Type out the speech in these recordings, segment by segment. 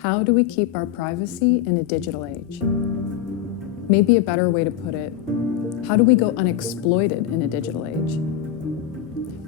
How do we keep our privacy in a digital age? Maybe a better way to put it, how do we go unexploited in a digital age?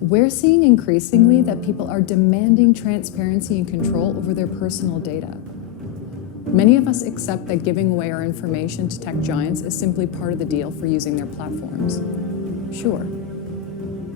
We're seeing increasingly that people are demanding transparency and control over their personal data. Many of us accept that giving away our information to tech giants is simply part of the deal for using their platforms. Sure.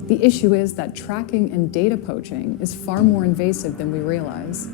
The issue is that tracking and data poaching is far more invasive than we realize.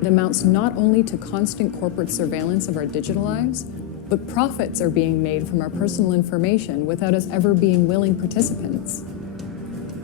It amounts not only to constant corporate surveillance of our digital lives, but profits are being made from our personal information without us ever being willing participants.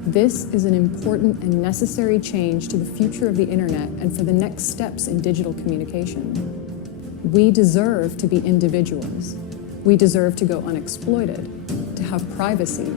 This is an important and necessary change to the future of the internet and for the next steps in digital communication. We deserve to be individuals. We deserve to go unexploited, to have privacy.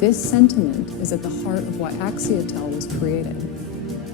This sentiment is at the heart of why Axiotel was created,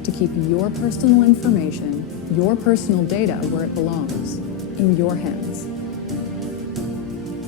to keep your personal information, your personal data where it belongs, in your hands.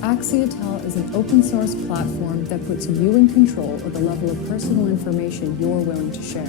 Axiotel is an open source platform that puts you in control of the level of personal information you're willing to share.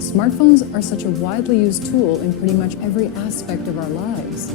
Smartphones are such a widely used tool in pretty much every aspect of our lives.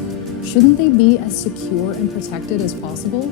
Shouldn't they be as secure and protected as possible?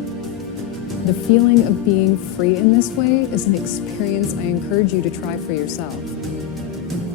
The feeling of being free in this way is an experience I encourage you to try for yourself.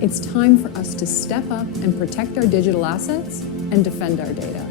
It's time for us to step up and protect our digital assets and defend our data.